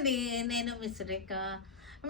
అండి. నేను మీ సురేఖ.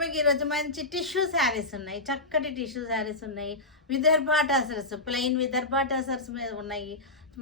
మీకు ఈరోజు మంచి టిష్యూ శారీస్ ఉన్నాయి. చక్కటి టిష్యూ శారీస్ ఉన్నాయి. Vidarbha tussars, plain Vidarbha tussars మీద ఉన్నాయి.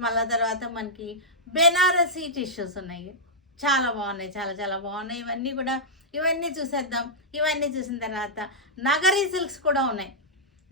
మళ్ళా తర్వాత మనకి బెనారసీ టిష్యూస్ ఉన్నాయి. చాలా బాగున్నాయి. చాలా చాలా బాగున్నాయి. ఇవన్నీ చూసేద్దాం. ఇవన్నీ చూసిన తర్వాత నగరీ సిల్క్స్ కూడా ఉన్నాయి.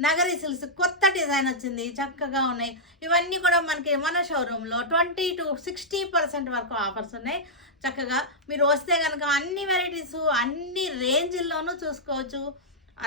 నగరీ సిల్క్స్ కొత్త డిజైన్ వచ్చింది, చక్కగా ఉన్నాయి. ఇవన్నీ కూడా మనకి మన షోరూంలో 20 to 60% వరకు ఆఫర్స్ ఉన్నాయి. చక్కగా మీరు వస్తే కనుక అన్ని వెరైటీస్ అన్ని రేంజ్ల్లోనూ చూసుకోవచ్చు.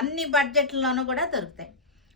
అన్ని బడ్జెట్లోనూ కూడా దొరుకుతాయి.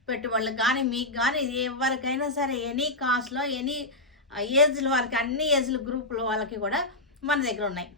పెట్టుబడులకు కానీ మీకు కానీ ఎవరికైనా సరే ఎనీ కాస్ట్లో ఎనీ ఏజ్ల వాళ్ళకి అన్ని ఏజ్ల గ్రూపుల వాళ్ళకి కూడా మన దగ్గర ఉన్నాయి.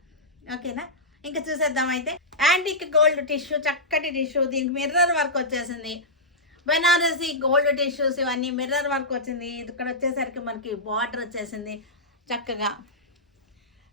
ఓకేనా, ఇంకా చూసేద్దాం. అయితే యాంటిక్ గోల్డ్ టిష్యూ, చక్కటి టిష్యూ, దీనికి మిర్రర్ వర్క్ వచ్చేసింది. బెనారసీ గోల్డ్ టిష్యూస్ ఇవన్నీ మిర్రర్ వర్క్ వచ్చింది. ఇక్కడ వచ్చేసరికి మనకి బార్డర్ వచ్చేసింది. చక్కగా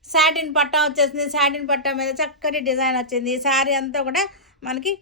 సాటిన్ పట్టా వచ్చేసింది. సాటిన్ పట్టా మీద చక్కటి డిజైన్ వచ్చింది. శారీ అంతా కూడా మనకి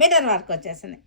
మిర్రర్ వర్క్ వచ్చేసింది.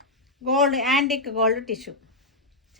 గోల్డ్ యాంటిక్ గోల్డ్ టిష్యూ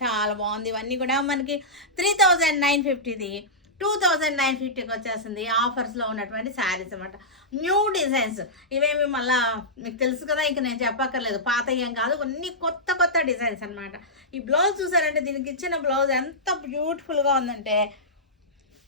చాలా బాగుంది. ఇవన్నీ కూడా మనకి 3950ది 2950కి వచ్చేసింది. ఆఫర్స్లో ఉన్నటువంటి శారీస్ అనమాట. న్యూ డిజైన్స్ ఇవేమి మళ్ళీ మీకు తెలుసు కదా, ఇంక నేను చెప్పక్కర్లేదు. పాత ఏం కాదు, కొన్ని కొత్త కొత్త డిజైన్స్ అనమాట. ఈ బ్లౌజ్ చూసారంటే దీనికి ఇచ్చిన బ్లౌజ్ ఎంత బ్యూటిఫుల్గా ఉందంటే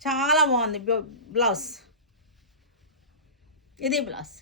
చాలా బాగుంది. బ్లౌజ్ ఇది బ్లౌజ్.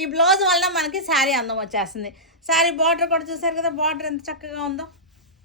ఈ బ్లౌజ్ వల్ల మనకి శారీ అందం వచ్చేస్తుంది. శారీ బార్డర్ కూడా చూసారు కదా, బార్డర్ ఎంత చక్కగా ఉందో.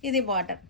ఇది బార్డర్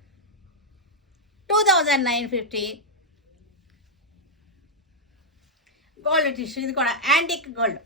2950 గోల్డ్ టిష్యూ. ఇది కూడా యాంటిక్ గోల్డ్.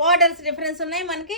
బార్డర్స్ డిఫరెన్స్ ఉన్నాయి మనకి,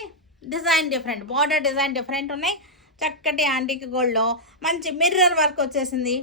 design different, border design different ఉన్నాయి. చక్కటి యాంటిక్ గోల్డ్లో మంచి మిర్రర్ వర్క్ వచ్చేసింది.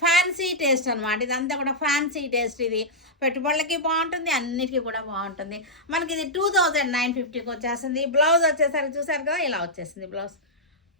ఫ్యాన్సీ టేస్ట్ అనమాట. ఇదంతా కూడా ఫ్యాన్సీ టేస్ట్. ఇది పెట్టుబడులకి బాగుంటుంది, అన్నిటికీ కూడా బాగుంటుంది. మనకి ఇది 2950కి వచ్చేసింది. బ్లౌజ్ వచ్చేసరికి చూసారు కదా, ఇలా వచ్చేసింది బ్లౌజ్.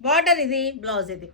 బార్డర్ ఇది, బ్లౌజ్ ఇది.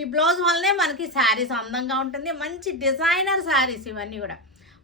ఈ బ్లౌజ్ వల్లనే మనకి శారీస్ అందంగా ఉంటుంది. మంచి డిజైనర్ శారీస్ ఇవన్నీ కూడా.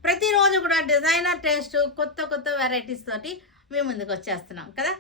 ప్రతిరోజు కూడా డిజైనర్ టేస్ట్, కొత్త కొత్త వెరైటీస్ తోటి మేము ముందుకు వచ్చేస్తున్నాం కదా.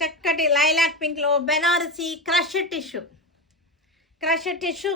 చక్కటి లైలాక్ పింక్లో బెనారసీ క్రష్డ్ టిష్యూ.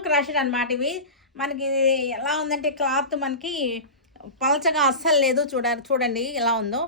క్రష్డ్ అనమాట. ఇవి మనకి ఎలా ఉందంటే క్లాత్ మనకి పలచగా అస్సలు లేదు. చూడండి ఎలా ఉందో,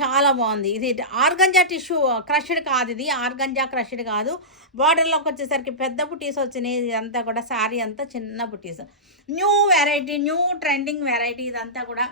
చాలా బాగుంది. ఇది ఆర్గంజా టిష్యూ క్రష్డ్ కాదు, ఇది ఆర్గంజా క్రష్డ్ కాదు. బార్డర్లోకి వచ్చేసరికి పెద్ద బుటీస్ వచ్చినాయి. ఇదంతా కూడా శారీ అంతా చిన్న బుటీస్. New variety, new trending variety ఇదంతా కూడా.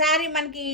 శారీ మనకి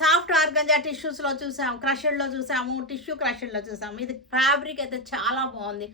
సాఫ్ట్ ఆర్గంజా టిష్యూస్లో చూసాము, క్రష్డ్లో చూసాము, టిష్యూ క్రష్డ్లో చూసాము. ఇది ఫ్యాబ్రిక్ అయితే చాలా బాగుంది.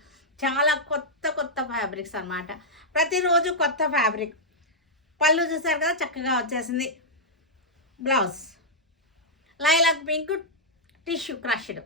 చాలా కొత్త కొత్త ఫ్యాబ్రిక్స్ అనమాట. ప్రతిరోజు కొత్త ఫ్యాబ్రిక్. పళ్ళు చూసారు కదా, చక్కగా వచ్చేసింది. Blouse lilac pink tissue crushed,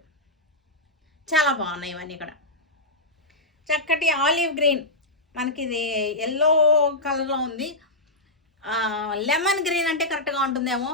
చాలా బాగున్నాయి ఇవన్నీ కూడా. చక్కటి ఆలివ్ గ్రీన్, మనకి ఇది ఎల్లో కలర్లో ఉంది. లెమన్ గ్రీన్ అంటే కరెక్ట్గా ఉంటుందేమో.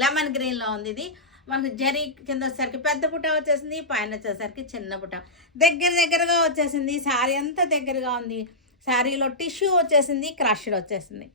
లెమన్ గ్రీన్లో ఉంది. ఇది మనకి జరీ కింద వచ్చేసరికి పెద్ద పుట్ట వచ్చేసింది, పైన వచ్చేసరికి చిన్న పుట్ట. దగ్గరగా వచ్చేసింది. శారీ అంతా దగ్గరగా ఉంది. శారీలో టిష్యూ వచ్చేసింది, క్రష్డ్ వచ్చేసింది.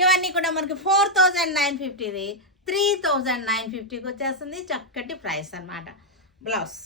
ఇవన్నీ కూడా మనకి 4950ది 3950కి వచ్చేస్తుంది. చక్కటి ప్రైస్ అనమాట. బ్లౌజ్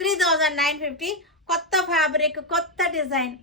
3950, కొత్త ఫ్యాబ్రిక్, కొత్త డిజైన్,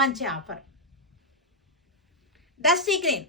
మంచి ఆఫర్. డస్టీ గ్రీన్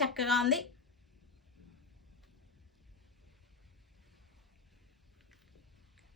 చక్కగా ఉంది.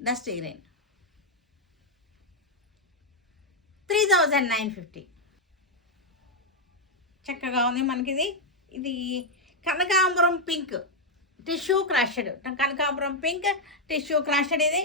డస్టీ గ్రీన్ 3950 చక్కగా ఉంది మనకి. ఇది కనకాంబరం పింక్ టిష్యూ క్రష్డ్. కనకాంబరం పింక్ టిష్యూ క్రష్డ్. ఇది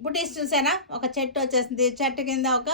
బుటీస్ చూసానా, ఒక చెట్టు వచ్చేసింది. చెట్టు కింద ఒక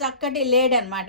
చక్కటి లేడ్ అనమాట.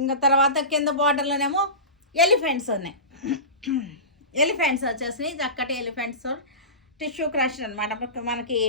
ఇంకా తర్వాత కింద బార్డర్లోనేమో ఎలిఫెంట్స్ ఉన్నాయి. ఎలిఫెంట్స్ వచ్చేసినాయి. చక్కటి ఎలిఫెంట్స్ టిష్యూ క్రష్డ్ అనమాట. మనకి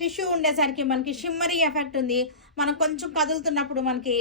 టిష్యూ ఉండేసరికి మనకి షిమ్మరీ ఎఫెక్ట్ ఉంది. మనం కొంచెం కదులుతున్నప్పుడు మనకి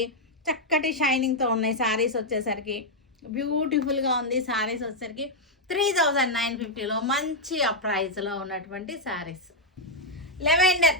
చక్కటి షైనింగ్తో ఉన్నాయి శారీస్ వచ్చేసరికి. బ్యూటిఫుల్గా ఉంది శారీస్ వచ్చేసరికి. 3950లో మంచి ప్రైస్లో ఉన్నటువంటి saris. Lavender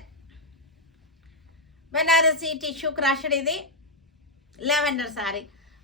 Banarasi tissue crushed. ఇది లెవెండర్ శారీ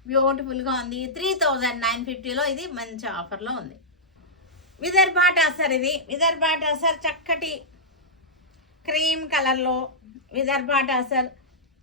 బ్యూటిఫుల్గా ఉంది. 3950లో ఇది మంచి ఆఫర్లో ఉంది. విదర్భ టసర్. ఇది విదర్భ టసర్ చక్కటి క్రీమ్ కలర్లో విదర్భ టసర్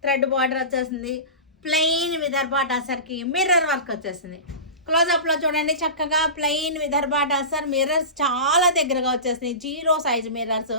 థ్రెడ్ బార్డర్ వచ్చేసింది. ప్లెయిన్ విదర్భ టసర్కి మిర్రర్ వర్క్ వచ్చేసింది. క్లోజప్లో చూడండి చక్కగా ప్లెయిన్ విదర్భ టసర్ మిర్రర్స్ చాలా దగ్గరగా వచ్చేసినాయి. 0 సైజ్ మిర్రర్స్.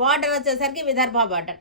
బార్డర్ వచ్చేసరికి విదర్భ బార్డర్.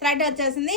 థ్రెడ్ వచ్చేసింది.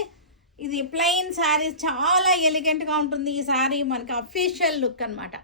ఇది ప్లెయిన్ శారీ చాలా ఎలిగెంట్గా ఉంటుంది. ఈ శారీ మనకి అఫీషియల్ లుక్ అనమాట.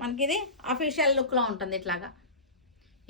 మనకి ఇది అఫీషియల్ లుక్లో ఉంటుంది. ఇట్లాగా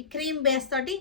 ఈ క్రీమ్ బేస్ తోటి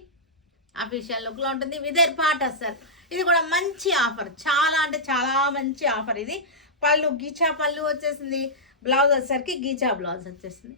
అఫీషియల్ లుక్లో ఉంటుంది. విదర్భ టసర్ ఇది కూడా మంచి ఆఫర్, చాలా అంటే చాలా మంచి ఆఫర్. ఇది పళ్ళు గీచా పళ్ళు వచ్చేసింది. బ్లౌజ్ వచ్చేసరికి గీచా బ్లౌజ్ వచ్చేసింది.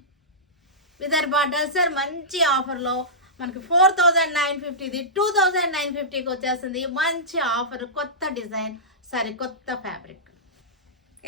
విదర్భ టసర్ మంచి ఆఫర్లో మనకి 4950, ఇది 2950కి వచ్చేస్తుంది. మంచి ఆఫర్, కొత్త డిజైన్, సరే కొత్త ఫ్యాబ్రిక్.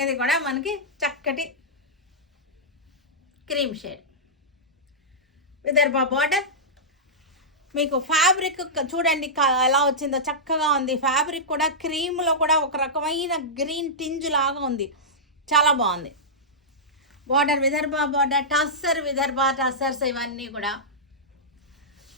ఇది కూడా మనకి చక్కటి క్రీమ్ షేడ్. విదర్భ బార్డర్. మీకు ఫ్యాబ్రిక్ చూడండి ఎలా వచ్చిందో, చక్కగా ఉంది. ఫ్యాబ్రిక్ కూడా క్రీమ్లో కూడా ఒక రకమైన గ్రీన్ టింజ్ లాగా ఉంది, చాలా బాగుంది. Border Vidarbha border, tussar Vidarbha tussars ఇవన్నీ కూడా.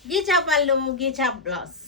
గీచా పళ్ళు ghicha blouse.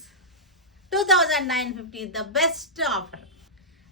2950 the best offer.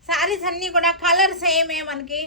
Saris అన్నీ కూడా కలర్ సేమే, మనకి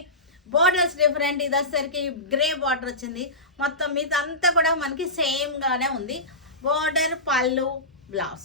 బోర్డర్స్ డిఫరెంట్. ఇది వచ్చేసరికి గ్రే బార్డర్ వచ్చింది. మొత్తం మీద అంతా కూడా మనకి సేమ్గానే ఉంది. బోర్డర్ పళ్ళు బ్లౌజ్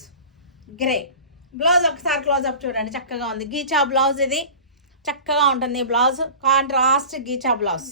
గ్రే. బ్లౌజ్ ఒకసారి క్లోజప్ చూడండి, చక్కగా ఉంది. గీచా బ్లౌజ్, ఇది చక్కగా ఉంటుంది బ్లౌజ్. Contrast ghicha blouse.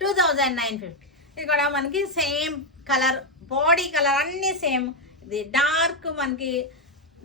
2950. ఇది కూడా మనకి సేమ్ కలర్, బాడీ కలర్ అన్నీ సేమ్. ఇది డార్క్, మనకి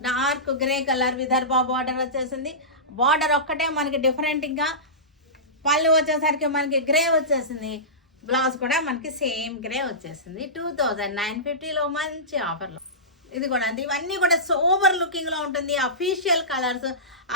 dark grey colour. Vidarbha border వచ్చేసింది. బార్డర్ ఒక్కటే మనకి డిఫరెంట్గా. పళ్ళు వచ్చేసరికి మనకి గ్రే వచ్చేసింది. బ్లౌజ్ కూడా మనకి సేమ్ గ్రే వచ్చేసింది. 2950లో మంచి ఆఫర్లో. ఇది కూడా అంతే. ఇవన్నీ కూడా సూపర్ లుకింగ్లో ఉంటుంది. అఫీషియల్ కలర్స్,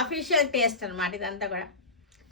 అఫీషియల్ టేస్ట్ అనమాట. ఇదంతా కూడా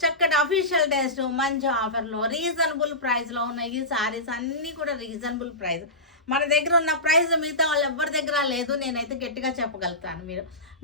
చక్కటి అఫీషియల్ టేస్ట్, మంచి ఆఫర్లో, రీజనబుల్ ప్రైస్లో ఉన్నాయి. ఈ శారీస్ అన్నీ కూడా రీజనబుల్ ప్రైస్. మన దగ్గర ఉన్న ప్రైస్ మిగతా వాళ్ళు ఎవరి దగ్గర లేదు, నేనైతే గట్టిగా చెప్పగలుగుతాను.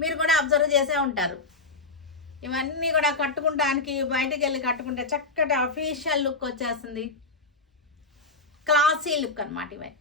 మీరు కూడా అబ్జర్వ్ చేసే ఉంటారు. ఇవన్నీ కూడా కట్టుకుంటానికి, బయటకు వెళ్ళి కట్టుకుంటే చక్కటి అఫీషియల్ లుక్ వచ్చేస్తుంది. క్లాసీ లుక్ అనమాట. ఇవన్నీ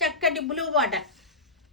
చక్కటి blue border,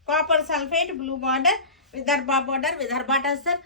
copper sulphate blue border, Vidarbha border, Vidarbha tussar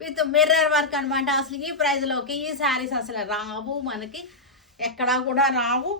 with mirror work అనమాట. అసలు ఈ ప్రైజ్లోకి ఈ శారీస్ అసలు రావు, మనకి ఎక్కడా కూడా రావు.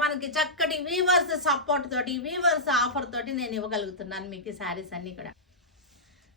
మనకి చక్కటి వీవర్స్ సపోర్ట్ తోటి, వీవర్స్ ఆఫర్ తోటి నేను ఇవ్వగలుగుతున్నాను మీకు ఈ శారీస్ అన్నీ కూడా.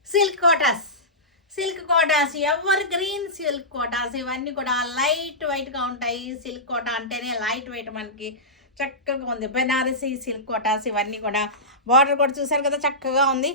Silk Kotas, silk Kotas, ever green silk Kotas. ఇవన్నీ కూడా లైట్ వెయిట్గా ఉంటాయి. సిల్క్ కోటా అంటేనే లైట్ వెయిట్, మనకి చక్కగా ఉంది. బెనారసీ సిల్క్ కోటాస్ ఇవన్నీ కూడా. బార్డర్ కూడా చూసారు కదా, చక్కగా ఉంది.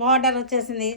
బార్డర్ వచ్చేసింది.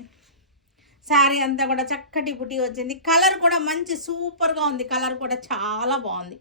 శారీ అంతా కూడా చక్కటి బుటీ వచ్చింది. కలర్ కూడా మంచి సూపర్గా ఉంది. కలర్ కూడా చాలా బాగుంది.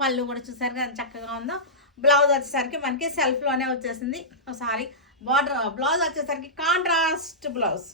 పళ్ళు కూడా చూసారు కదా చక్కగా ఉందో. బ్లౌజ్ వచ్చేసరికి మనకి సెల్ఫ్లోనే వచ్చేసింది. Sorry border. బ్లౌజ్ వచ్చేసరికి కాంట్రాస్ట్ బ్లౌజ్,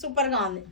సూపర్గా ఉంది.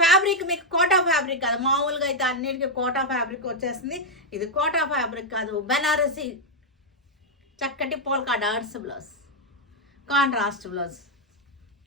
ఫ్యాబ్రిక్ మీకు కోటా ఫ్యాబ్రిక్ కాదు, మామూలుగా అయితే అన్నిటికీ కోటా ఫ్యాబ్రిక్ వచ్చేసింది. ఇది కోటా ఫ్యాబ్రిక్ కాదు, బెనారసీ చక్కటి polka dots blouse, contrast blouse,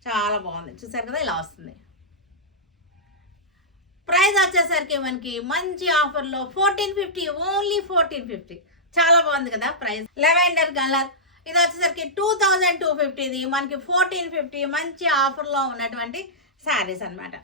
చాలా బాగుంది. చూసారు కదా ఇలా వస్తుంది. ప్రైస్ వచ్చేసరికి మనకి మంచి ఆఫర్లో 1450, ఓన్లీ 1450. చాలా బాగుంది కదా ప్రైస్. లెవెండర్ కలర్, ఇది వచ్చేసరికి 2250. ఇది మనకి 1450 మంచి ఆఫర్లో ఉన్నటువంటి శారీస్ అనమాట.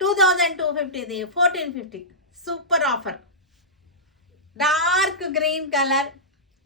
2250, ఇది 1450 super offer. Dark green colour,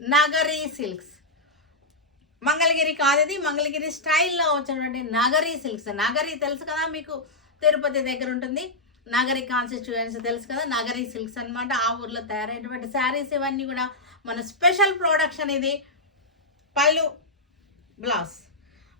Nagari silks. Mangalagiri కాదు, ఇది మంగళగిరి స్టైల్లో వచ్చినటువంటి నగరీ సిల్క్స్. నగరీ తెలుసు కదా మీకు, తిరుపతి దగ్గర ఉంటుంది. నగరీ కాన్స్టిట్యూయెన్సీ తెలుసు కదా, నగరీ సిల్క్స్ అనమాట. ఆ ఊర్లో తయారైనటువంటి శారీస్ ఇవన్నీ కూడా మన స్పెషల్ ప్రొడక్షన్. ఇది పళ్ళు బ్లౌజ్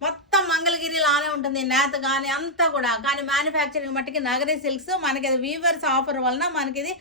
మొత్తం మంగళగిరి లానే ఉంటుంది, నేత కానీ అంతా కూడా. కానీ మ్యానుఫ్యాక్చరింగ్ మట్టికి నగరీ సిల్క్స్. మనకి అది వీవర్స్ ఆఫర్ వలన మనకి ఇది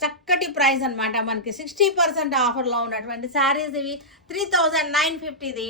చక్కటి ప్రైస్ అనమాట. మనకి 60% ఆఫర్లో ఉన్నటువంటి శారీస్ ఇవి. 3950, ఇది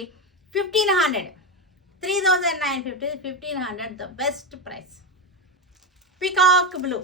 1500. 3950, 1500 the best price. Peacock blue,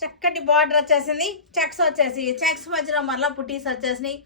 చక్కటి బార్డర్ వచ్చేసింది. చెక్స్ వచ్చేసి, చెక్స్ మధ్యలో మరలా పుట్టీస్ వచ్చేసినాయి.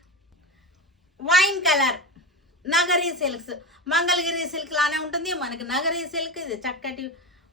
Wine colour, Nagari silks. Mangalagiri silk లానే ఉంటుంది మనకి నగరీ సిల్క్. ఇది చక్కటి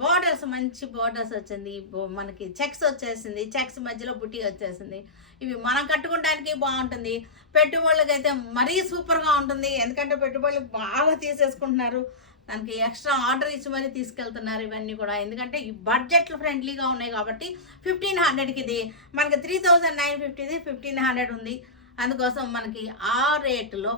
బార్డర్స్ మంచి బార్డర్స్ వచ్చింది, మనకి చెక్స్ వచ్చేసింది, చెక్స్ మధ్యలో బుట్టి వచ్చేసింది. ఇవి మనం కట్టుకోవడానికి బాగుంటుంది, పెట్టుబడులకైతే మరీ సూపర్గా ఉంటుంది. ఎందుకంటే పెట్టుబడులు బాగా తీసేసుకుంటున్నారు, దానికి ఎక్స్ట్రా ఆర్డర్ ఇచ్చి మరీ తీసుకెళ్తున్నారు ఇవన్నీ కూడా. ఎందుకంటే ఈ బడ్జెట్లు ఫ్రెండ్లీగా ఉన్నాయి కాబట్టి 1500కి ఇది మనకి 3950ది 1500 ఉంది. అందుకోసం మనకి ఆ రేటులో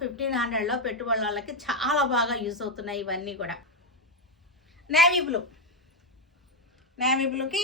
1500లో పెట్టుబడి వాళ్ళకి చాలా బాగా యూస్ అవుతున్నాయి ఇవన్నీ కూడా. నేవీ బ్లూకి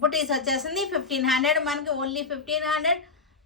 బుటీస్ వచ్చేసింది 1500, మనకి ఓన్లీ 1500.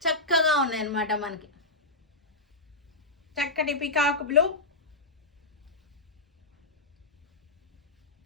చక్కగా ఉన్నాయి అన్నమాట. మనకి చక్కటి పికాక్ బ్లూ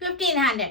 1500.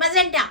మజెంటా,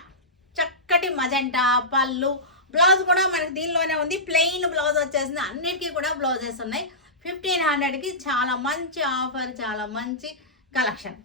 చక్కటి మజెంటా పళ్ళు. బ్లౌజ్ కూడా మనకి దీనిలోనే ఉంది, ప్లెయిన్ బ్లౌజ్ వచ్చేసింది. అన్నిటికీ కూడా బ్లౌజెస్ ఉన్నాయి. 1500కి చాలా మంచి ఆఫర్, చాలా మంచి కలెక్షన్.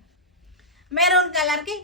మెరూన్ కలర్కి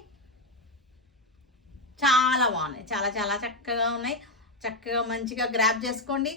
చాలా బాగున్నాయి, చాలా చాలా చక్కగా ఉన్నాయి. చక్కగా మంచిగా గ్రాప్ చేసుకోండి.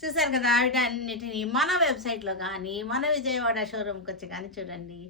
చూసారు కదా, వీటన్నిటిని మన వెబ్సైట్లో కానీ మన విజయవాడ షోరూమ్కి వచ్చి కానీ చూడండి.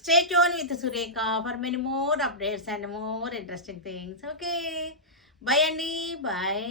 Stay tune with Surekha for many more updates and more interesting things. Okay, bye అండి, బాయ్.